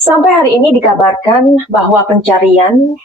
Sampai hari ini dikabarkan bahwa pencarian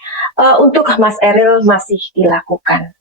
untuk Mas Eril masih dilakukan.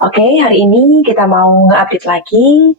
Oke, hari ini kita mau nge-update lagi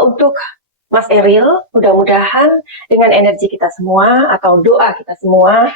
untuk Mas Eril. Mudah-mudahan dengan energi kita semua atau doa kita semua,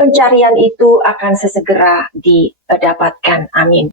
pencarian itu akan sesegera didapatkan. Amin.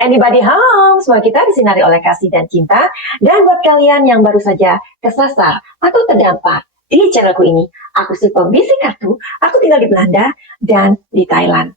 Anybody home? Semua kita disinari oleh kasih dan cinta. Dan buat kalian yang baru saja kesasar atau terdampak di channelku ini, aku si pembisik kartu, aku tinggal di Belanda dan di Thailand.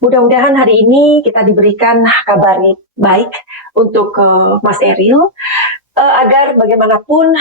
Mudah-mudahan hari ini kita diberikan kabar baik untuk Mas Eril, agar bagaimanapun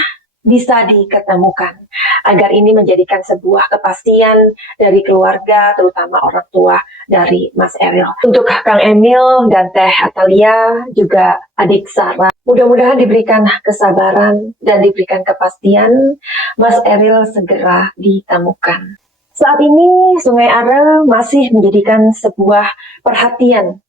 bisa diketemukan, agar ini menjadikan sebuah kepastian dari keluarga, terutama orang tua dari Mas Eril. Untuk Kang Emil dan Teh Atalia, juga adik Sarah, mudah-mudahan diberikan kesabaran dan diberikan kepastian Mas Eril segera ditemukan. Saat ini Sungai Are masih menjadikan sebuah perhatian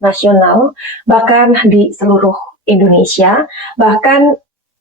nasional, bahkan di seluruh Indonesia, bahkan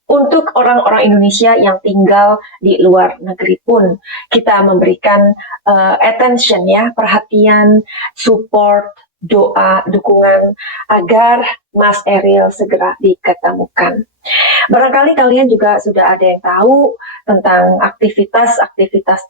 untuk orang-orang Indonesia yang tinggal di luar negeri pun kita memberikan attention ya, perhatian, support, doa, dukungan agar Mas Eril segera diketemukan. Barangkali kalian juga sudah ada yang tahu tentang aktivitas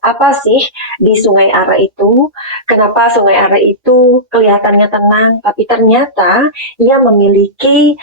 apa sih di Sungai Are itu. Kenapa Sungai Are itu kelihatannya tenang, tapi ternyata ia memiliki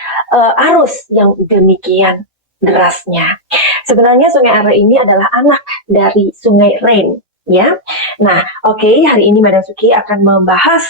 arus yang demikian derasnya. Sebenarnya Sungai Are ini adalah anak dari Sungai Rhein, ya. Nah, oke, hari ini Madam Suki akan membahas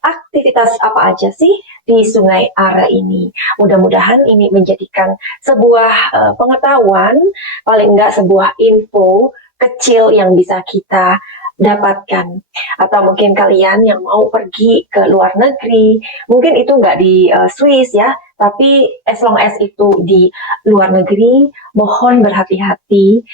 aktivitas apa aja sih di Sungai Are ini. Mudah-mudahan ini menjadikan sebuah pengetahuan, paling enggak sebuah info kecil yang bisa kita dapatkan. Atau mungkin kalian yang mau pergi ke luar negeri, mungkin itu nggak di Swiss ya, tapi as long as itu di luar negeri, mohon berhati-hati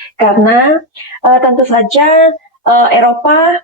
karena tentu saja Eropa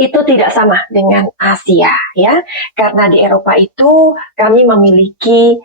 itu tidak sama dengan Asia ya, karena di Eropa itu kami memiliki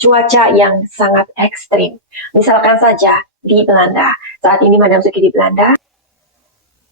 cuaca yang sangat ekstrim. Misalkan saja di Belanda, saat ini Madam Suki di Belanda,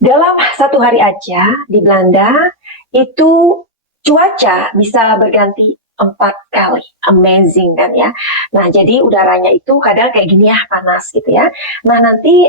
dalam satu hari aja di Belanda itu cuaca bisa berganti 4 kali. Amazing kan ya. Nah, jadi udaranya itu kadang kayak gini ya, panas gitu ya. Nah, nanti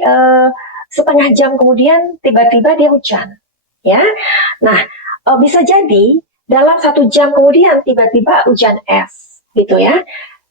setengah jam kemudian tiba-tiba dia hujan. Ya. Nah, bisa jadi dalam 1 jam kemudian tiba-tiba hujan es gitu ya.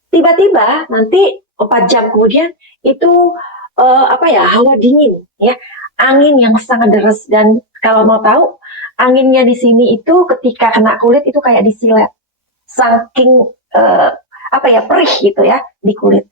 Tiba-tiba nanti 4 jam kemudian itu hawa dingin ya. Angin yang sangat deras, dan kalau mau tahu anginnya di sini itu ketika kena kulit itu kayak disilet, saking perih gitu ya di kulit.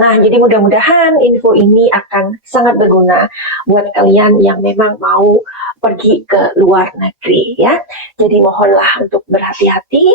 Nah, jadi mudah-mudahan info ini akan sangat berguna buat kalian yang memang mau pergi ke luar negeri ya. Jadi mohonlah untuk berhati-hati,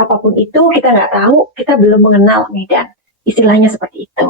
apapun itu kita nggak tahu, kita belum mengenal medan. Istilahnya seperti itu.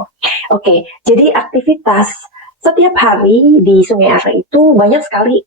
Oke, jadi aktivitas setiap hari di Sungai Are itu banyak sekali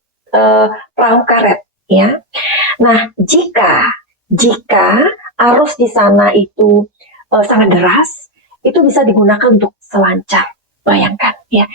perahu karet ya. Nah, jika arus di sana itu sangat deras, itu bisa digunakan untuk selancar. Bayangkan ya,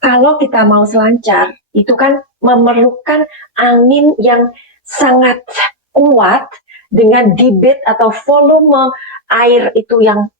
kalau kita mau selancar itu kan memerlukan angin yang sangat kuat dengan debit atau volume air itu yang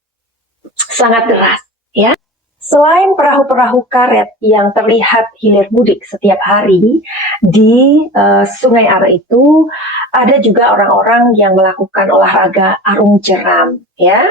sangat deras ya. Selain perahu-perahu karet yang terlihat hilir mudik setiap hari di Sungai Are itu, ada juga orang-orang yang melakukan olahraga arung jeram ya,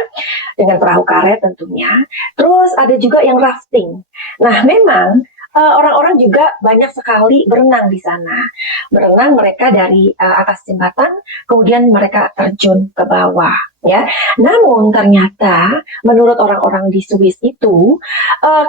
dengan perahu karet tentunya. Terus ada juga yang rafting. Nah, memang orang-orang juga banyak sekali berenang di sana. Berenang mereka dari atas jembatan, kemudian mereka terjun ke bawah ya. Namun ternyata menurut orang-orang di Swiss itu,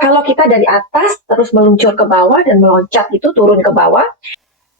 kalau kita dari atas terus meluncur ke bawah dan meloncat itu turun ke bawah,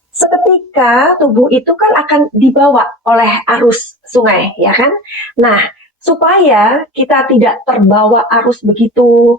seketika tubuh itu kan akan dibawa oleh arus sungai ya kan. Nah, supaya kita tidak terbawa arus begitu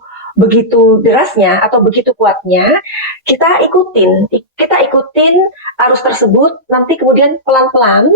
derasnya atau begitu kuatnya, kita ikutin arus tersebut. Nanti kemudian pelan-pelan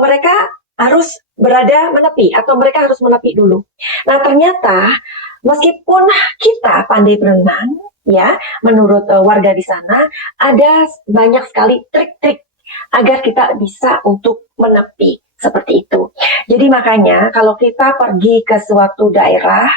mereka harus berada menepi atau mereka harus menepi dulu. Nah, ternyata meskipun kita pandai berenang ya, menurut warga di sana ada banyak sekali trik-trik agar kita bisa untuk menepi seperti itu. Jadi makanya kalau kita pergi ke suatu daerah,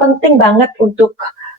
penting banget untuk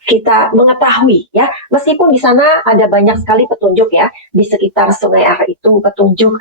kita mengetahui ya, meskipun di sana ada banyak sekali petunjuk ya di sekitar Sungai Are itu, petunjuk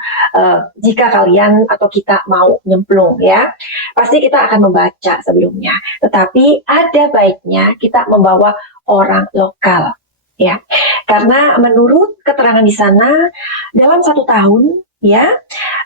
jika kalian atau kita mau nyemplung ya, pasti kita akan membaca sebelumnya. Tetapi ada baiknya kita membawa orang lokal ya, karena menurut keterangan di sana dalam 1 tahun ya,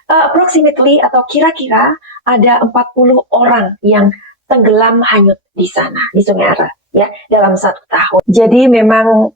approximately atau kira-kira ada 40 orang yang tenggelam hanyut di sana di Sungai Are ya dalam 1 tahun. Jadi memang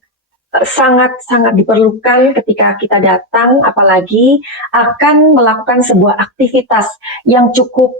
sangat-sangat diperlukan ketika kita datang, apalagi akan melakukan sebuah aktivitas yang cukup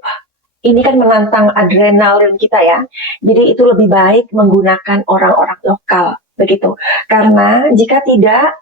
ini kan menantang adrenalin kita ya. Jadi itu lebih baik menggunakan orang-orang lokal begitu. Karena jika tidak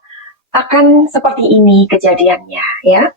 akan seperti ini kejadiannya ya.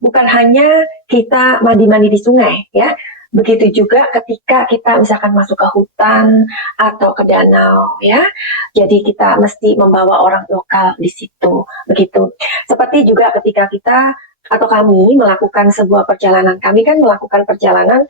Bukan hanya kita mandi-mandi di sungai ya, begitu juga ketika kita misalkan masuk ke hutan atau ke danau ya. Jadi kita mesti membawa orang lokal di situ begitu. Seperti juga ketika kita atau kami melakukan sebuah perjalanan, kami kan melakukan perjalanan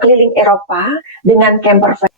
keliling Eropa dengan camper van.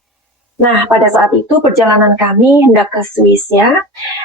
Nah, pada saat itu perjalanan kami hendak ke Swiss ya.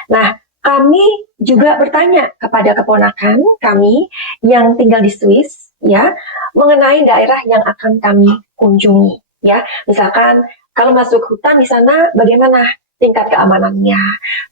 Nah, kami juga bertanya kepada keponakan kami yang tinggal di Swiss ya, mengenai daerah yang akan kami kunjungi ya. Misalkan kalau masuk hutan di sana bagaimana tingkat keamanannya.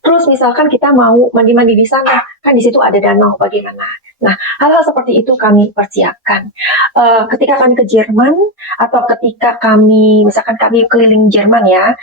Terus misalkan kita mau mandi-mandi di sana, kan di situ ada danau bagaimana. Nah, hal-hal seperti itu kami persiapkan. Ketika kami ke Jerman atau ketika kami misalkan kami keliling Jerman ya,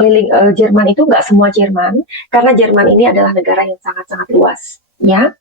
keliling Jerman itu nggak semua Jerman, karena Jerman ini adalah negara yang sangat-sangat luas ya.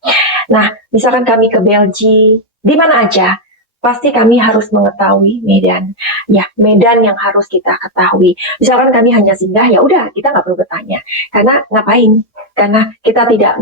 Nah, misalkan kami ke Belgia, di mana aja, pasti kami harus mengetahui medan. Ya, medan yang harus kita ketahui. Misalkan kami hanya singgah, ya udah kita nggak perlu bertanya. Karena ngapain? Karena kita tidak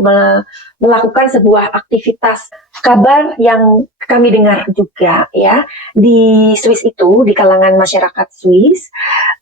melakukan sebuah aktivitas. Kabar yang kami dengar juga ya, di Swiss itu, di kalangan masyarakat Swiss,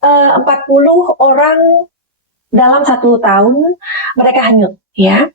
40 orang dalam 1 tahun mereka hanyut ya.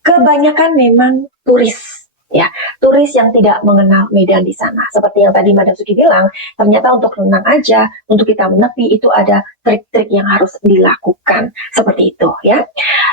Kebanyakan memang turis ya, turis yang tidak mengenal medan di sana. Seperti yang tadi Madam Suki bilang, ternyata untuk renang aja, untuk kita menepi itu ada trik-trik yang harus dilakukan seperti itu ya.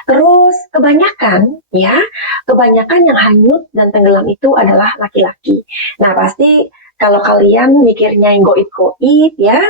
Terus kebanyakan ya, kebanyakan yang hanyut dan tenggelam itu adalah laki-laki. Nah, pasti kalau kalian mikirnya yang goib-goib ya,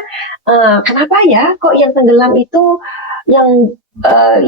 kenapa ya kok yang tenggelam itu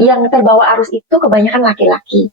yang terbawa arus itu kebanyakan laki-laki.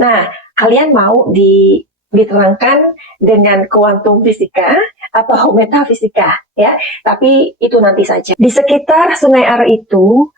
Nah, kalian mau diterangkan dengan kuantum fisika atau metafisika ya, tapi itu nanti saja. Di sekitar Sungai Are itu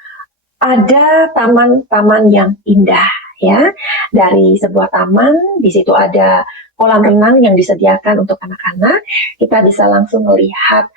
ada taman-taman yang indah ya. Dari sebuah taman, di situ ada kolam renang yang disediakan untuk anak-anak. Kita bisa langsung melihat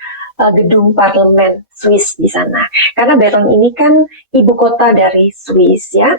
gedung parlemen Swiss di sana. Karena Bern ini kan ibu kota dari Swiss ya.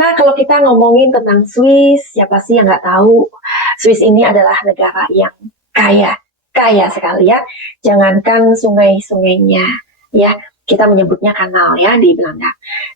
Nah, kalau kita ngomongin tentang Swiss, siapa sih yang nggak tahu? Swiss ini adalah negara yang kaya, kaya sekali ya. Jangankan sungai-sungainya, ya kita menyebutnya kanal ya di Belanda.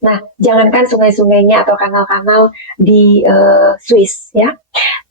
Nah, jangankan sungai-sungainya atau kanal-kanal di Swiss ya,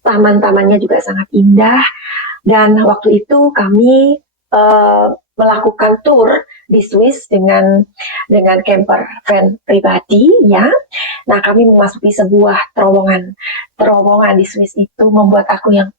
taman-tamannya juga sangat indah. Dan waktu itu kami melakukan tour di Swiss dengan camper van pribadi ya. Nah, kami memasuki sebuah terowongan. Terowongan di Swiss itu membuat aku yang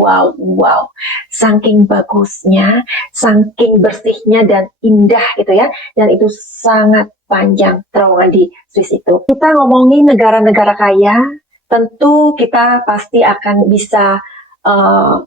wow. Saking bagusnya, saking bersihnya dan indah gitu ya. Dan itu sangat panjang terowongan di Swiss itu. Kita ngomongin negara-negara kaya, tentu kita pasti akan bisa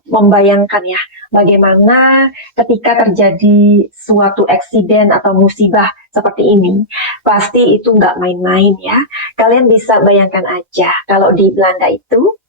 membayangkan ya bagaimana ketika terjadi suatu eksiden atau musibah seperti ini, pasti itu nggak main-main ya. Kalian bisa bayangkan aja kalau di Belanda itu,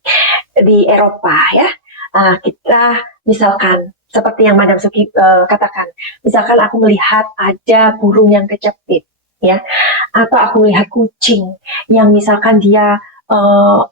di Eropa ya, kita misalkan seperti yang Madam Suki katakan, misalkan aku melihat ada burung yang kecepit ya, atau aku melihat kucing yang misalkan dia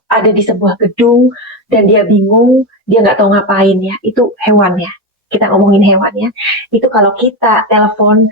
ada di sebuah gedung dan dia bingung, dia nggak tahu ngapain ya, itu hewan ya. Kita ngomongin hewan ya. Itu kalau kita telepon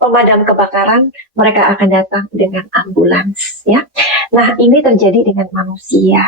pemadam kebakaran, mereka akan datang dengan ambulans, ya. Nah, ini terjadi dengan manusia.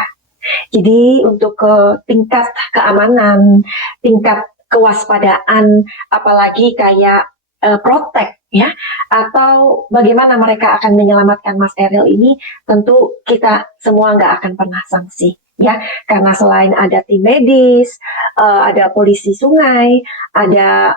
Jadi untuk tingkat keamanan, tingkat kewaspadaan, apalagi kayak protek ya, atau bagaimana mereka akan menyelamatkan Mas Eril ini, tentu kita semua nggak akan pernah sangsi ya, karena selain ada tim medis, ada polisi sungai, ada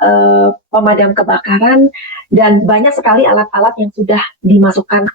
pemadam kebakaran, dan banyak sekali alat-alat yang sudah dimasukkan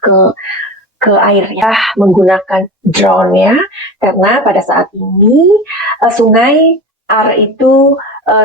ke air ya, menggunakan drone ya, karena pada saat ini sungai Are itu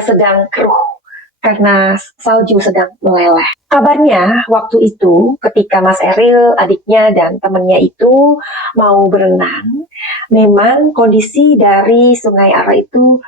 sedang keruh karena salju sedang meleleh. Kabarnya waktu itu ketika Mas Eril, adiknya dan temannya itu mau berenang, memang kondisi dari sungai Are itu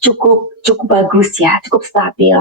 cukup bagus ya, cukup stabil.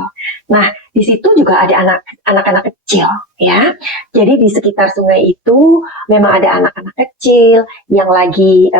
Nah, di situ juga ada anak-anak kecil ya. Jadi di sekitar sungai itu memang ada anak-anak kecil yang lagi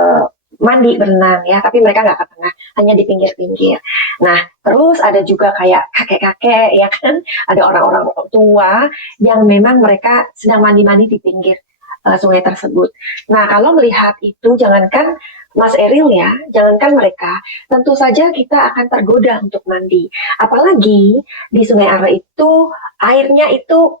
mandi berenang ya, tapi mereka nggak ke tengah, hanya di pinggir-pinggir. Nah, terus ada juga kayak kakek-kakek ya kan, ada orang-orang tua yang memang mereka sedang mandi-mandi di pinggir sungai tersebut. Nah, kalau melihat itu, jangankan Mas Eril ya, jangankan mereka, tentu saja kita akan tergoda untuk mandi. Apalagi di Sungai Are itu airnya itu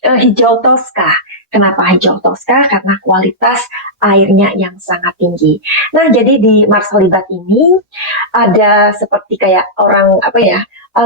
hijau toska. Kenapa hijau toska? Karena kualitas airnya yang sangat tinggi. Nah, jadi di Marsalibat ini ada seperti kayak orang apa ya,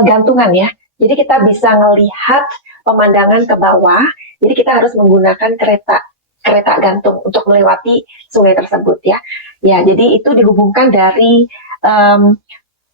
gantungan ya. Jadi kita bisa melihat pemandangan ke bawah. Jadi kita harus menggunakan kereta gantung untuk melewati sungai tersebut ya. Ya, jadi itu dihubungkan dari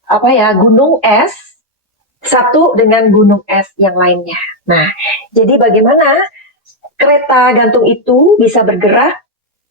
apa ya, gunung es satu dengan gunung es yang lainnya. Nah, jadi bagaimana kereta gantung itu bisa bergerak?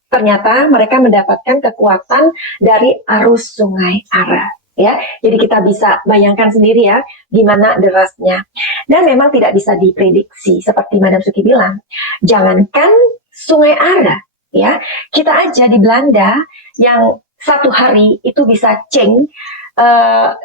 Ternyata mereka mendapatkan kekuatan dari arus sungai Are. Ya, jadi kita bisa bayangkan sendiri ya gimana derasnya. Dan memang tidak bisa diprediksi seperti Madam Suki bilang. Jangankan sungai Are, ya kita aja di Belanda yang satu hari itu bisa change,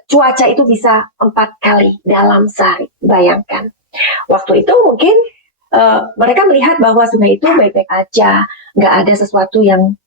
cuaca itu bisa 4 kali dalam sehari. Bayangkan. Waktu itu mungkin mereka melihat bahwa sungai itu baik-baik aja, nggak ada sesuatu yang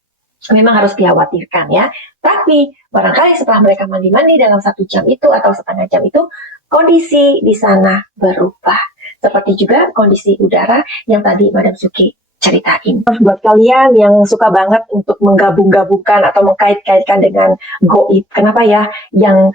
memang harus dikhawatirkan ya. Tapi barangkali setelah mereka mandi-mandi dalam 1 jam itu atau setengah jam itu, kondisi di sana berubah. Seperti juga kondisi udara yang tadi Madam Suki ceritain. Buat kalian yang suka banget untuk menggabung-gabungkan atau mengkait-kaitkan dengan goib, kenapa ya yang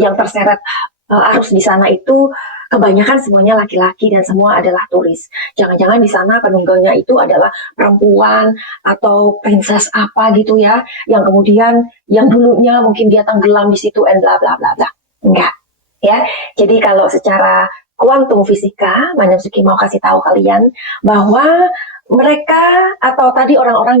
terseret arus di sana itu kebanyakan semuanya laki-laki dan semua adalah turis. Jangan-jangan di sana penunggangnya itu adalah perempuan atau princess apa gitu ya, yang kemudian yang dulunya mungkin dia tenggelam di situ and bla bla bla bla. Enggak, ya. Jadi kalau secara kuantum fisika, Madam Suki mau kasih tahu kalian bahwa mereka atau tadi orang-orang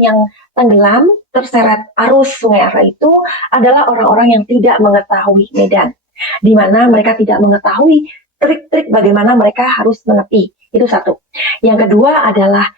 yang tenggelam terseret arus sungai Are itu adalah orang-orang yang tidak mengetahui medan, di mana mereka tidak mengetahui trik-trik bagaimana mereka harus menepi. Itu satu. Yang kedua adalah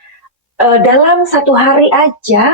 dalam 1 hari aja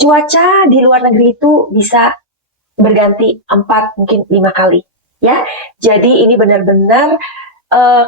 cuaca di luar negeri itu bisa berganti 4 mungkin 5 kali ya. Jadi ini benar-benar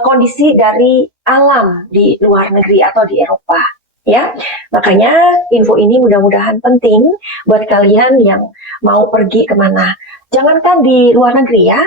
kondisi dari alam di luar negeri atau di Eropa ya. Makanya info ini mudah-mudahan penting buat kalian yang mau pergi kemana. Jangankan di luar negeri ya,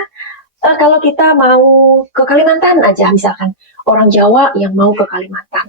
kalau kita mau ke Kalimantan aja misalkan, orang Jawa yang mau ke Kalimantan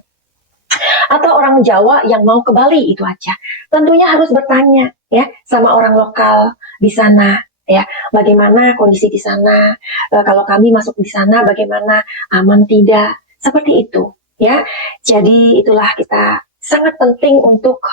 atau orang Jawa yang mau ke Bali, itu aja tentunya harus bertanya ya sama orang lokal di sana ya, bagaimana kondisi di sana, kalau kami masuk di sana bagaimana, aman tidak, seperti itu ya. Jadi itulah kita sangat penting untuk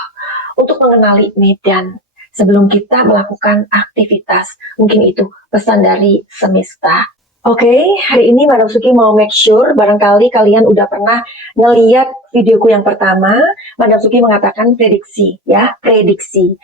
mengenali medan sebelum kita melakukan aktivitas. Mungkin itu pesan dari semesta. Oke, hari ini Madam Suki mau make sure barangkali kalian udah pernah ngeliat videoku yang pertama. Madam Suki mengatakan prediksi ya, prediksi.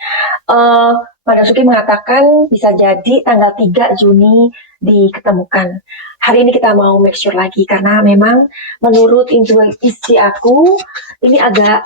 Madam Suki mengatakan bisa jadi tanggal 3 Juni diketemukan. Hari ini kita mau make sure lagi karena memang menurut intuisi aku ini agak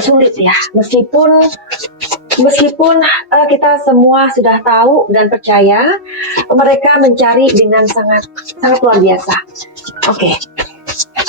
sulit ya, meskipun kita semua sudah tahu dan percaya, mereka mencari dengan sangat luar biasa. Oke,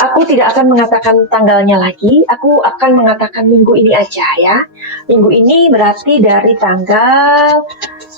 Aku tidak akan mengatakan tanggalnya lagi, aku akan mengatakan minggu ini aja ya. Minggu ini berarti dari tanggal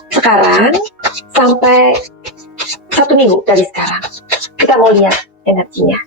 sekarang sampai 1 minggu dari sekarang. Kita mau lihat energinya.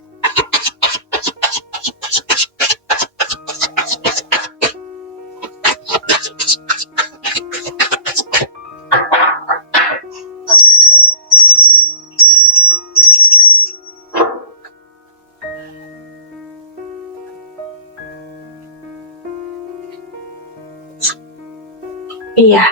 Iya,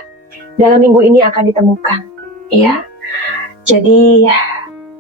dalam minggu ini akan ditemukan. Iya, jadi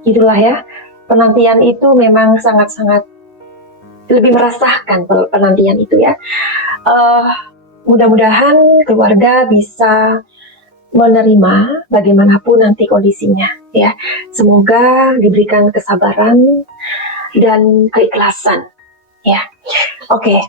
itulah ya, penantian itu memang sangat-sangat lebih merasakan penantian itu ya. Mudah-mudahan keluarga bisa menerima bagaimanapun nanti kondisinya ya. Semoga diberikan kesabaran dan keikhlasan ya. Oke,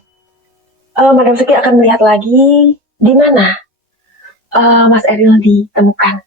Madam Suki akan melihat lagi di mana Mas Eril ditemukan.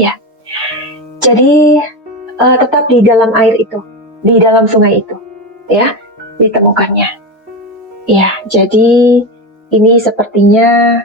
Ya, jadi tetap di dalam air itu, di dalam sungai itu, ya, ditemukannya. Ya, jadi ini sepertinya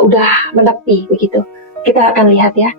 udah menepi begitu. Kita akan lihat ya.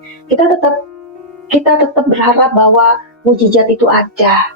Kita tetap berharap bahwa mujizat itu ada.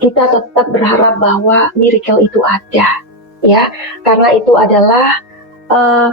Kita tetap berharap bahwa miracle itu ada, ya, karena itu adalah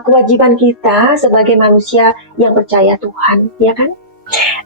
kewajiban kita sebagai manusia yang percaya Tuhan, ya kan?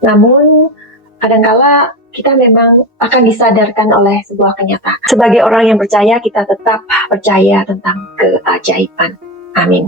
Namun kadangkala kita memang akan disadarkan oleh sebuah kenyataan. Sebagai orang yang percaya, kita tetap percaya tentang keajaiban. Amin.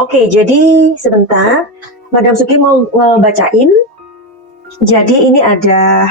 Oke, jadi sebentar, Madam Suki mau ngebacain. Jadi ini ada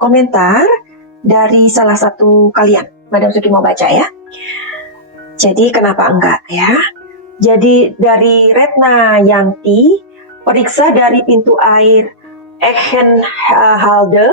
komentar dari salah satu kalian. Madam Suki mau baca ya. Jadi kenapa enggak ya? Jadi dari Retna Yanti, periksa dari pintu air Echenhalde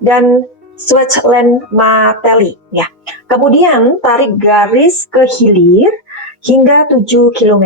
dan Switzerland Mateli ya. Kemudian tarik garis ke hilir hingga 7 km.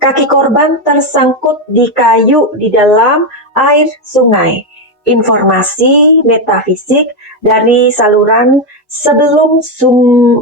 Kaki korban tersangkut di kayu di dalam air sungai. Informasi metafisik dari saluran sebelum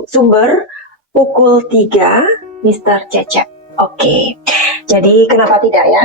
sumber pukul 3, Mr. Cecep. Oke, jadi kenapa tidak ya?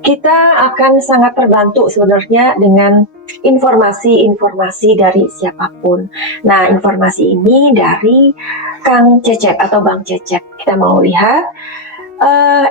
Kita akan sangat terbantu sebenarnya dengan informasi-informasi dari siapapun. Nah, informasi ini dari Kang Cecep atau Bang Cecep. Kita mau lihat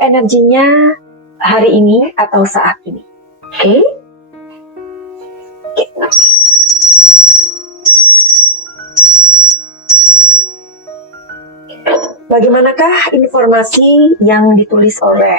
energinya hari ini atau saat ini. Oke? Bagaimanakah informasi yang ditulis oleh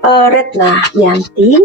Retna Yanti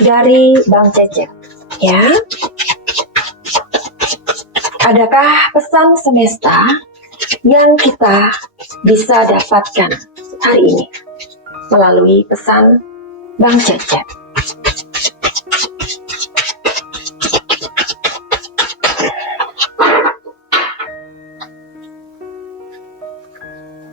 dari Bang Cecep? Ya, adakah pesan semesta yang kita bisa dapatkan hari ini melalui pesan Bang Cecep?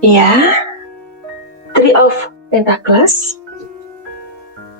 Ya, Three of Pentacles.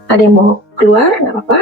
Ada yang mau keluar? Nggak apa-apa.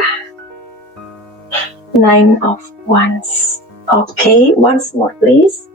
Nine of Wands. Oke, once more please.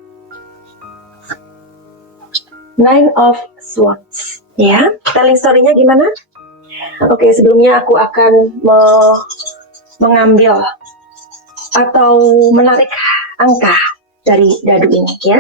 Nine of Swords. Ya, telling story-nya gimana? Oke, sebelumnya aku akan mengambil atau menarik angka dari dadu ini ya.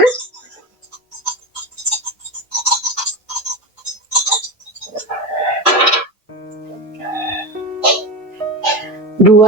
2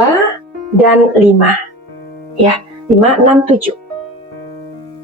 dan 5 ya, 5, 6, 7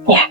ya.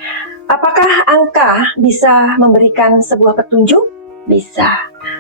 Apakah angka bisa memberikan sebuah petunjuk? Bisa,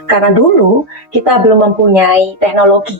karena dulu kita belum mempunyai teknologi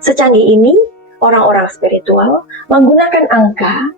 secanggih ini. Orang-orang spiritual menggunakan angka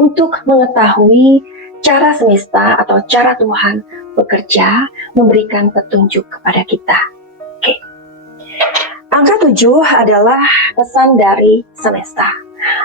untuk mengetahui cara semesta atau cara Tuhan bekerja memberikan petunjuk kepada kita. Oke. Angka 7 adalah pesan dari semesta.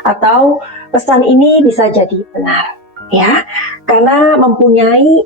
atau pesan ini bisa jadi benar, ya, karena mempunyai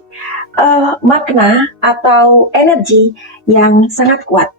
makna atau energi yang sangat kuat.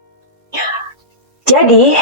Jadi,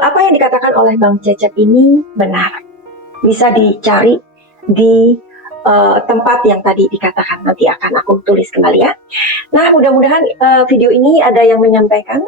apa yang dikatakan oleh Bang Cecep ini benar. Bisa dicari di tempat yang tadi dikatakan. Nanti akan aku tulis kembali ya. Nah, mudah-mudahan video ini ada yang menyampaikan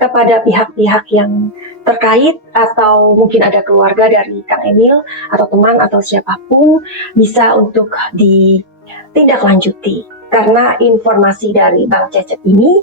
kepada pihak-pihak yang terkait, atau mungkin ada keluarga dari Kang Emil atau teman atau siapapun, bisa untuk ditindaklanjuti. Karena informasi dari Bang Cecep ini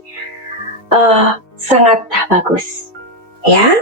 sangat bagus, ya.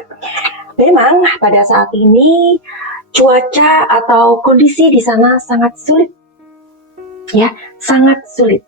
Memang pada saat ini cuaca atau kondisi di sana sangat sulit, ya, sangat sulit.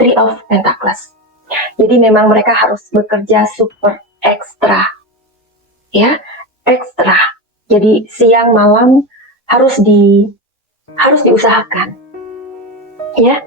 Three of Pentacles. Jadi memang mereka harus bekerja super ekstra, ya, ekstra. Jadi siang malam harus diusahakan, ya.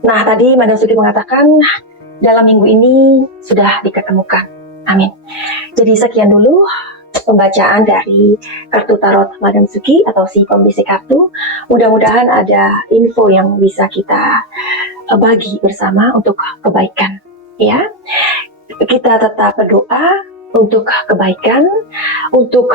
Nah, tadi Madam Suki mengatakan dalam minggu ini sudah diketemukan. Amin. Jadi sekian dulu pembacaan dari kartu tarot Madam Suki atau si pembisik kartu. Mudah-mudahan ada info yang bisa kita bagi bersama untuk kebaikan, ya. Kita tetap berdoa untuk kebaikan, untuk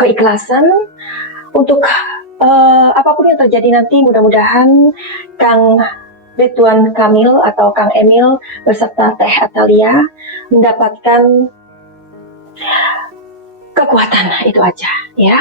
keikhlasan, untuk apapun yang terjadi nanti. Mudah-mudahan Kang Ridwan Kamil atau Kang Emil beserta Teh Atalia mendapatkan kekuatan, itu aja, ya.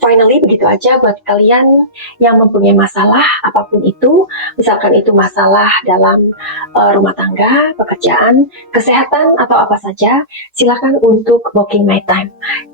Finally begitu aja buat kalian yang mempunyai masalah apapun itu, misalkan itu masalah dalam rumah tangga, pekerjaan, kesehatan, atau apa saja, silakan untuk booking my time.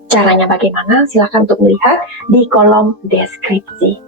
Caranya bagaimana? Silakan untuk melihat di kolom deskripsi.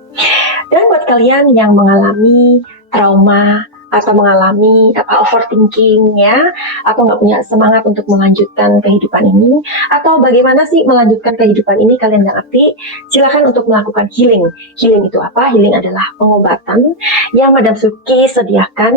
Dan buat kalian yang mengalami trauma atau mengalami overthinking, ya, atau nggak punya semangat untuk melanjutkan kehidupan ini, atau bagaimana sih melanjutkan kehidupan ini, kalian nggak ngerti, silakan untuk melakukan healing. Healing itu apa? Healing adalah pengobatan yang Madam Suki sediakan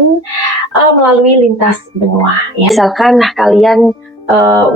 melalui lintas benua, ya. Misalkan kalian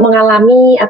mengalami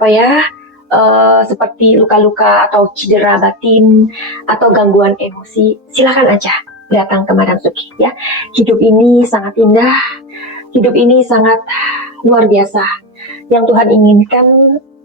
seperti luka-luka atau cedera batin atau gangguan emosi, silakan aja datang ke Madam Suki, ya. Hidup ini sangat indah, hidup ini sangat luar biasa. Yang Tuhan inginkan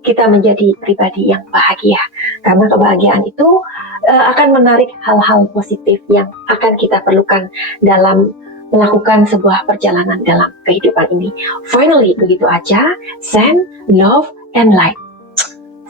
kita menjadi pribadi yang bahagia, karena kebahagiaan itu akan menarik hal-hal positif yang akan kita perlukan dalam melakukan sebuah perjalanan dalam kehidupan ini. Finally, begitu aja. Send love and light.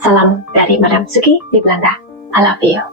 Salam dari Madam Suki di Belanda. I love you.